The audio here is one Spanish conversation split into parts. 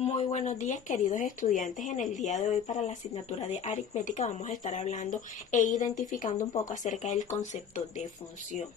Muy buenos días, queridos estudiantes. En el día de hoy, para la asignatura de aritmética, vamos a estar hablando e identificando un poco acerca del concepto de función.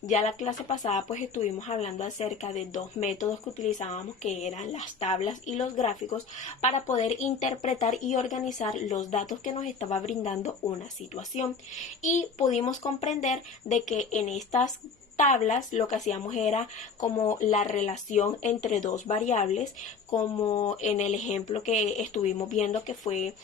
Ya la clase pasada pues estuvimos hablando acerca de dos métodos que utilizábamos, que eran las tablas y los gráficos, para poder interpretar y organizar los datos que nos estaba brindando una situación. Y pudimos comprender de que en estas tablas lo que hacíamos era como la relación entre dos variables, como en el ejemplo que estuvimos viendo, que fue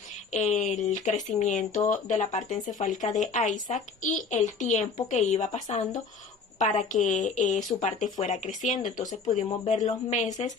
el crecimiento de la parte encefálica de Isaac y el tiempo que iba pasando para que su parte fuera creciendo. Entonces pudimos ver los meses,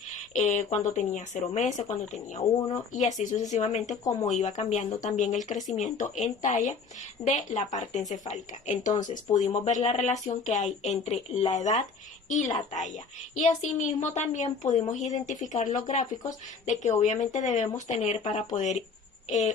cuando tenía 0 meses, cuando tenía 1, y así sucesivamente, como iba cambiando también el crecimiento en talla de la parte encefálica. Entonces pudimos ver la relación que hay entre la edad y la talla, y asimismo también pudimos identificar los gráficos de que obviamente debemos tener para poder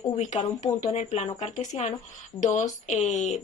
ubicar un punto en el plano cartesiano, dos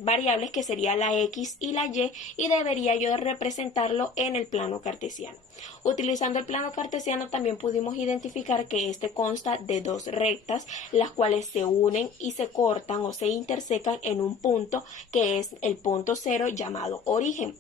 variables, que sería la X y la y debería yo representarlo en el plano cartesiano. Utilizando el plano cartesiano también pudimos identificar que este consta de dos rectas, las cuales se unen y se cortan o se intersecan en un punto, que es el punto 0, llamado origen,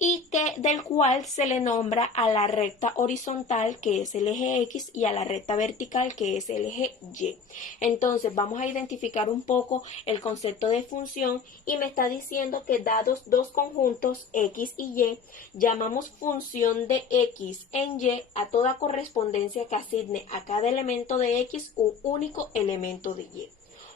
y del cual se le nombra a la recta horizontal, que es el eje X, y a la recta vertical, que es el eje Y. Entonces vamos a identificar un poco el concepto de función, y me está diciendo que dados dos conjuntos X y Y, llamamos función de X en Y a toda correspondencia que asigne a cada elemento de X un único elemento de Y.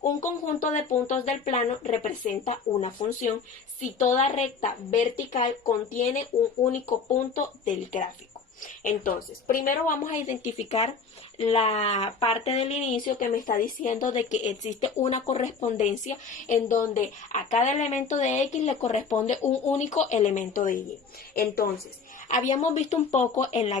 Un conjunto de puntos del plano representa una función si toda recta vertical contiene un único punto del gráfico. Entonces, primero vamos a identificar la parte del inicio, que me está diciendo de que existe una correspondencia en donde a cada elemento de X le corresponde un único elemento de Y. Entonces, habíamos visto un poco en la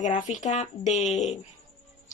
gráfica de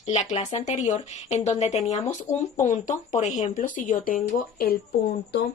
la clase anterior, en donde teníamos un punto. Por ejemplo, si yo tengo el punto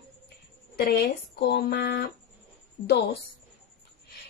3,2,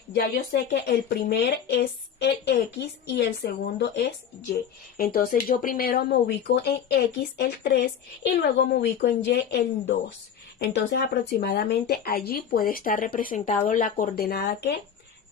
ya yo sé que el primer es el X y el segundo es Y. Entonces yo primero me ubico en X, el 3, y luego me ubico en Y, el 2. Entonces aproximadamente allí puede estar representado la coordenada que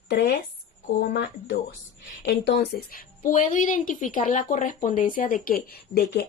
3,2. Entonces, puedo identificar la correspondencia de que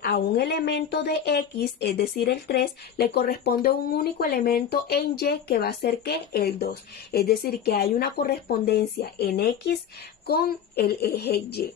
a un elemento de X, es decir, el 3, le corresponde un único elemento en Y, que va a ser ¿qué? El 2. Es decir, que hay una correspondencia en X con el eje Y.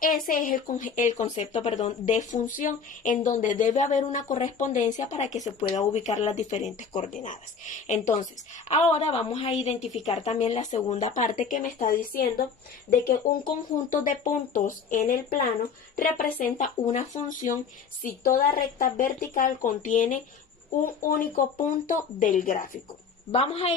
Ese es el concepto, de función, en donde debe haber una correspondencia para que se pueda ubicar las diferentes coordenadas. Entonces, ahora vamos a identificar también la segunda parte, que me está diciendo de que un conjunto de puntos en el plano representa una función si toda recta vertical contiene un único punto del gráfico. Vamos a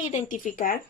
identificar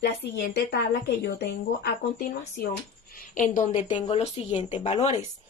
la siguiente tabla que yo tengo a continuación, en donde tengo los siguientes valores.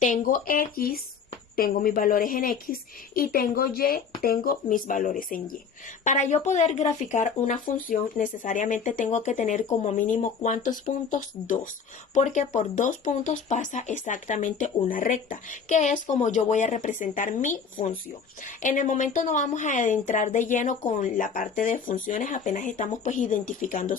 Tengo X, tengo mis valores en X, y tengo Y, tengo mis valores en Y. Para yo poder graficar una función, necesariamente tengo que tener como mínimo ¿cuántos puntos? 2, porque por 2 puntos pasa exactamente una recta, que es como yo voy a representar mi función. En el momento no vamos a adentrar de lleno con la parte de funciones, apenas estamos pues identificando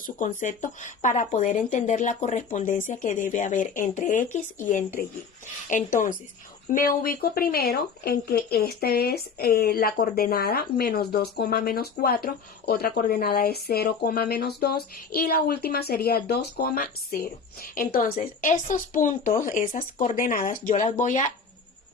su concepto para poder entender la correspondencia que debe haber entre X y entre Y. Entonces, me ubico primero en que esta es la coordenada menos 2, menos 4, otra coordenada es 0, menos 2, y la última sería 2,0. Entonces, esos puntos, esas coordenadas, yo las voy a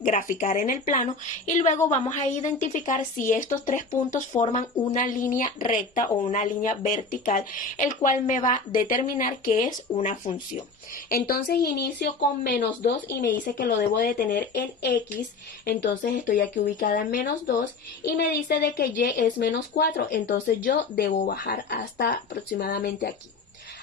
graficar en el plano, y luego vamos a identificar si estos tres puntos forman una línea recta o una línea vertical, el cual me va a determinar qué es una función. Entonces inicio con menos 2 y me dice que lo debo de tener en X, entonces estoy aquí ubicada en menos 2, y me dice de que Y es menos 4, entonces yo debo bajar hasta aproximadamente aquí.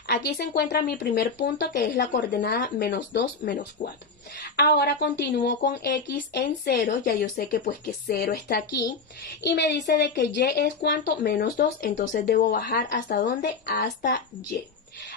Aquí se encuentra mi primer punto, que es la coordenada menos 2, menos 4. Ahora continúo con X en 0, ya yo sé que pues que 0 está aquí, y me dice de que Y es ¿cuánto? Menos 2, entonces debo bajar ¿hasta dónde? Hasta Y.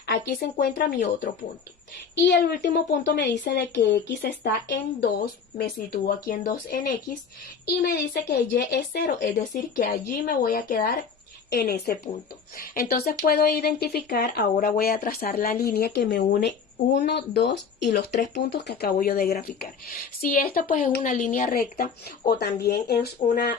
Aquí se encuentra mi otro punto. Y el último punto me dice de que X está en 2, me sitúo aquí en 2 en X, y me dice que Y es 0, es decir, que allí me voy a quedar en ese punto. Entonces puedo identificar, ahora voy a trazar la línea que me une 1, 2 y los 3 puntos que acabo yo de graficar. Si esta pues es una línea recta o también es una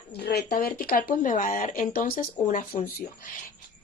recta vertical, pues me va a dar entonces una función.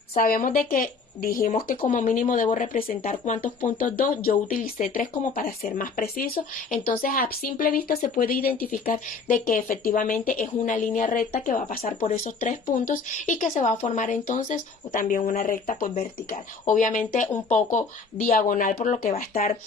Sabemos de que dijimos que como mínimo debo representar cuántos puntos 2, yo utilicé 3 como para ser más preciso, entonces a simple vista se puede identificar de que efectivamente es una línea recta que va a pasar por esos 3 puntos y que se va a formar entonces también una recta pues vertical, obviamente un poco diagonal por lo que va a estar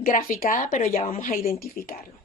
graficada, pero ya vamos a identificarlo.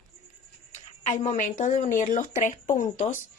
Al momento de unir los 3 puntos,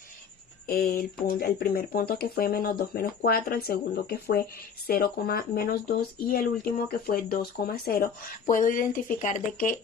el primer punto que fue menos 2 menos 4, el segundo que fue 0, menos 2 y el último que fue 2,0, puedo identificar de que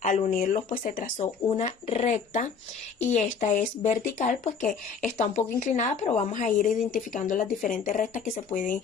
al unirlos pues se trazó una recta y esta es vertical, pues que está un poco inclinada, pero vamos a ir identificando las diferentes rectas que se pueden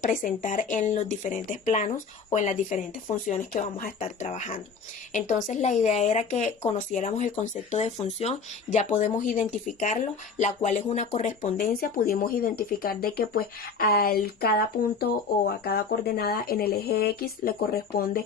presentar en los diferentes planos o en las diferentes funciones que vamos a estar trabajando. Entonces la idea era que conociéramos el concepto de función, ya podemos identificarlo, la cual es una correspondencia, pudimos identificar de que pues a cada punto o a cada coordenada en el eje X le corresponde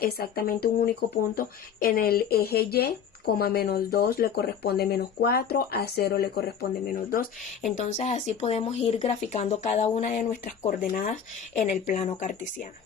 exactamente un único punto. En el eje Y, menos 2 le corresponde menos 4, a 0 le corresponde menos 2. Entonces así podemos ir graficando cada una de nuestras coordenadas en el plano cartesiano.